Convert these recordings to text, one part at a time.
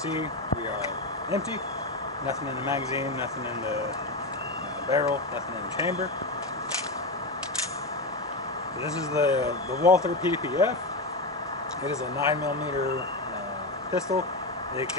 see, we are empty. Nothing in the magazine, nothing in the barrel, nothing in the chamber. So this is the Walther PDP F. It is a 9mm pistol. It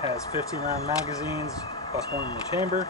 has 15 round magazines plus one in the chamber.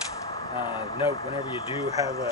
Note, whenever you do have a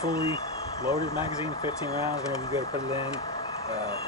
fully loaded magazine, 15 rounds, whenever you go to put it in,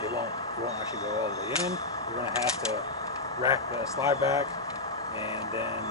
it won't actually go all the way in. You're going to have to rack the slide back and then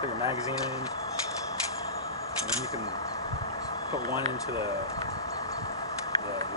put your magazine in, and then you can put one into the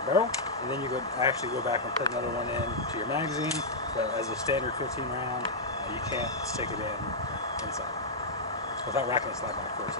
barrel, and then you actually go back and put another one into your magazine. But as a standard 15 round, you can't stick it in inside without racking the slide back first.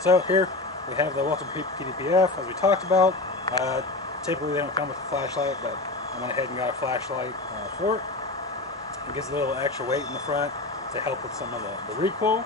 So here we have the Walther PDP F, as we talked about. Typically they don't come with a flashlight, but I went ahead and got a flashlight for it. It gets a little extra weight in the front to help with some of the recoil.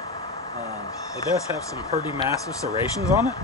It does have some pretty massive serrations on it,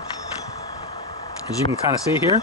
as you can kind of see here.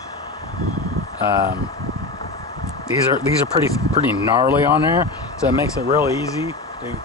These are pretty gnarly on there, so it makes it really easy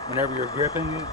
whenever you're gripping it,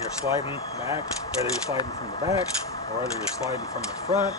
you're sliding back, whether you're sliding from the back or whether you're sliding from the front.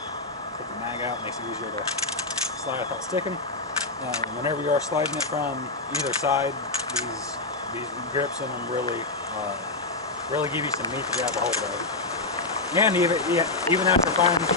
Take the mag out, makes it easier to slide without sticking. Whenever you are sliding it from either side, these grips in them really give you some meat to grab a hold of. And even after finding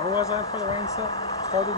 where was I before the rain started?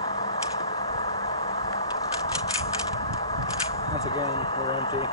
Once again, we're empty.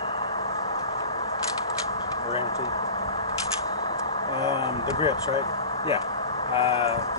The grips, right? Yeah.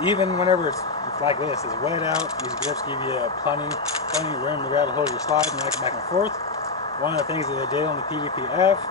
Even whenever it's like this, it's wet out, these grips give you plenty room to grab a hold of your slide and rack it back and forth. One of the things that they did on the PDP F,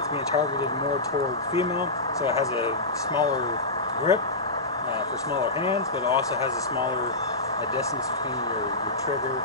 it's being targeted more toward female, so it has a smaller grip for smaller hands, but it also has a smaller distance between your trigger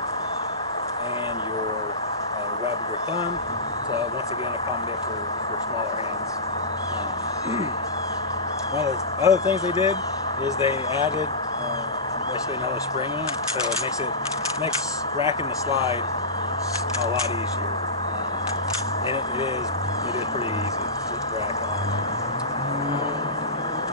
and your web of your thumb, to once again accommodate for smaller hands. One of the other things they did is they added basically another spring in it, so it makes racking the slide a lot easier. And it is pretty easy to rack on.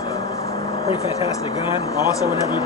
So, pretty fantastic gun. Also, whenever you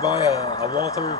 buy a Walther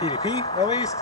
PDP, at least,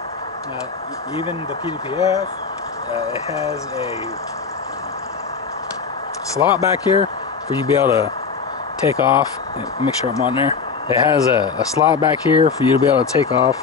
even the PDP F, it has a slot back here for you to be able to take off. Make sure I'm on there. It has a slot back here for you to be able to take off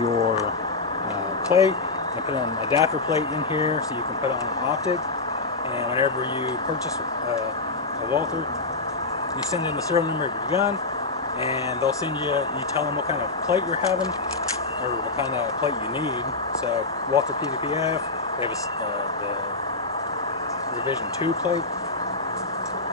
your plate and put an adapter plate in here so you can put on an optic. And whenever you purchase a Walther, you send in the serial number of your gun, and they'll send you tell them what kind of plate you're having, or what kind of plate you need. So Walther PDP F, they have the Revision 2 plate,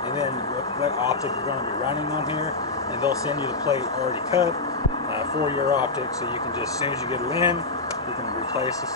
and then what optic you're going to be running on here, and they'll send you the plate already cut for your optic, so you can just, as soon as you get it in, you can replace this,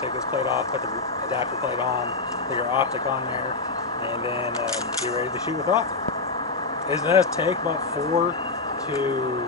take this plate off, put the adapter plate on, put your optic on there, and then be ready to shoot with optic. It does take about 4 to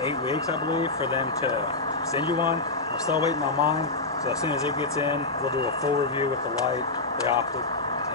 8 weeks, I believe, for them to send you one. I'm still waiting on mine, so as soon as it gets in, we'll do a full review with the light, the optic,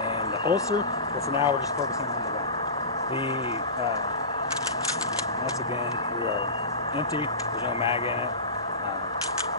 and the holster. But for now, we're just focusing on the gun. Once again, we are empty. There's no mag in it.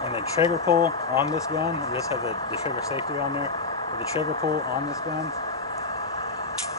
And the trigger pull on this gun, we just have the trigger safety on there. But the trigger pull on this gun,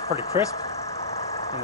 pretty crisp, and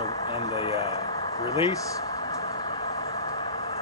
the release,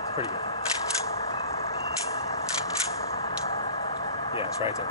it's pretty good. Yeah, it's right there.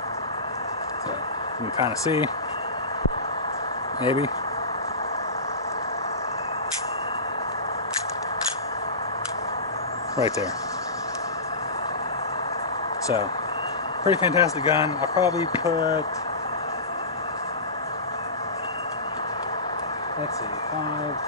So you can kind of see, maybe. Right there. So, pretty fantastic gun. I probably put, let's see,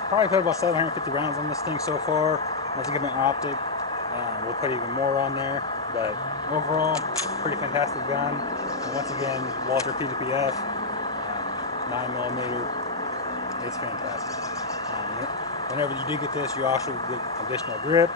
probably put about 750 rounds on this thing so far. Once I get my optic, we'll put even more on there. But overall, pretty fantastic gun. Once again, Walther PDP F, 9mm. It's fantastic. Whenever you do get this, you also get additional grip.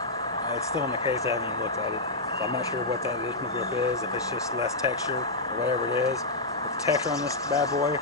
It's still in the case. I haven't even looked at it, so I'm not sure what that additional grip is. If it's just less texture or whatever it is. But the texture on this bad boy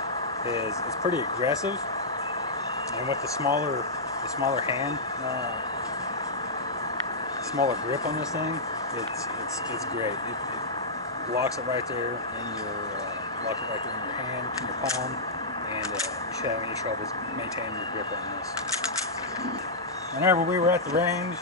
is pretty aggressive, and with the smaller hand, smaller grip on this thing, it's great. It locks it right there in your hand, in your palm, and you shouldn't have any troubles maintaining your grip on this. Whenever we were at the range,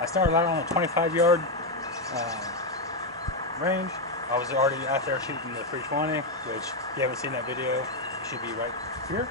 I started out on a 25-yard range. I was already out there shooting the 320, which if you haven't seen that video, it should be right here.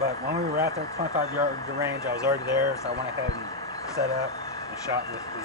But when we were at that 25-yard range, I was already there, so I went ahead and set up and shot with the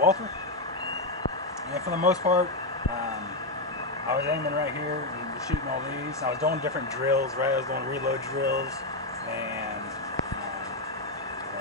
Walther. And for the most part, I was aiming right here and shooting all these. I was doing different drills, right? I was doing reload drills, and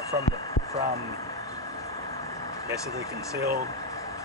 from basically concealed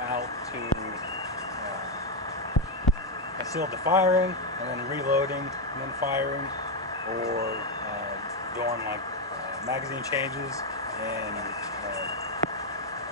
out to concealed to firing, and then reloading, and then firing, or doing like magazine changes and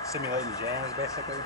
simulating jams basically,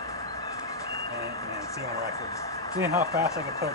and seeing how fast I could put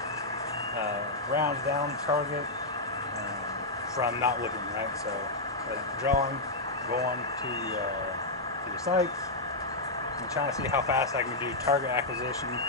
rounds down target from not looking, right? So drawing, going to the sights, and trying to see how fast I can do target acquisition,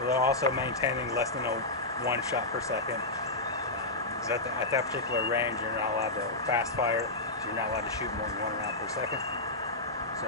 without also maintaining less than 1 shot per second. Because at that particular range, you're not allowed to fast fire, so you're not allowed to shoot more than 1 round per second. So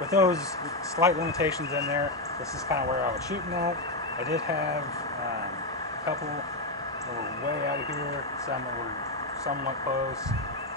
with those slight limitations in there, this is kind of where I was shooting at. I did have a couple that were way out of here, some that were somewhat close,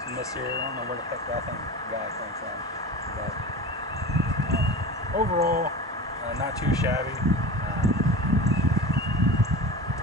some this here. I don't know where the heck that guy came from, but overall, not too shabby.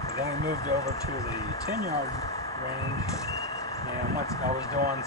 But then we moved over to the 10-yard range, and once I was doing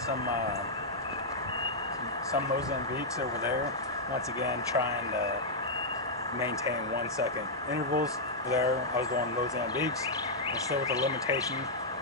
some Mozambiques over there. Once again, trying to maintain 1-second intervals there. I was doing Mozambiques, and still with the limitation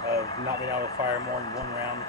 of not being able to fire more than 1 round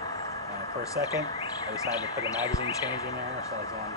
per second. I decided to put a magazine change in there, so I was doing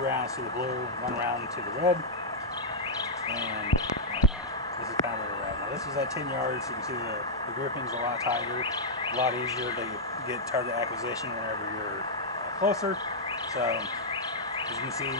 2 rounds to the blue, 1 round to the red, and this is kind of where we're at. Now this was at 10 yards, you can see the gripping's a lot tighter, a lot easier to get target acquisition whenever you're closer. So as you can see,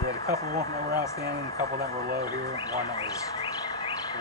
we had a couple that were outstanding, a couple that were low here, one that was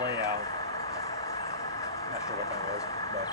way out. Not sure what that was, but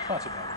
it's not too bad.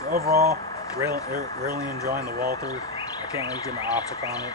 So overall, really enjoying the Walther. I can't wait to get my optic on it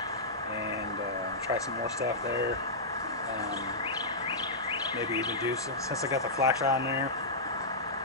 and try some more stuff there. Maybe even do some, since I got the flash on there,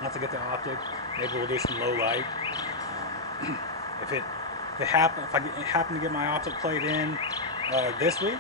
once I get the optic, maybe we'll do some low light. If I happen to get my optic plate in this week,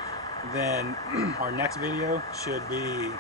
then our next video should be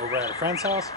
over at a friend's house,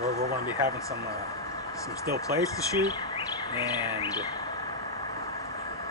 where we're going to be having some still plates to shoot, and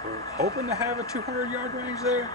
we're hoping to have a 200-yard range there.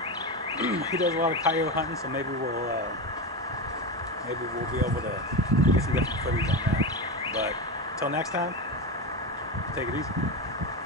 He does a lot of coyote hunting, so maybe we'll be able to get some different footage on that. But until next time, take it easy.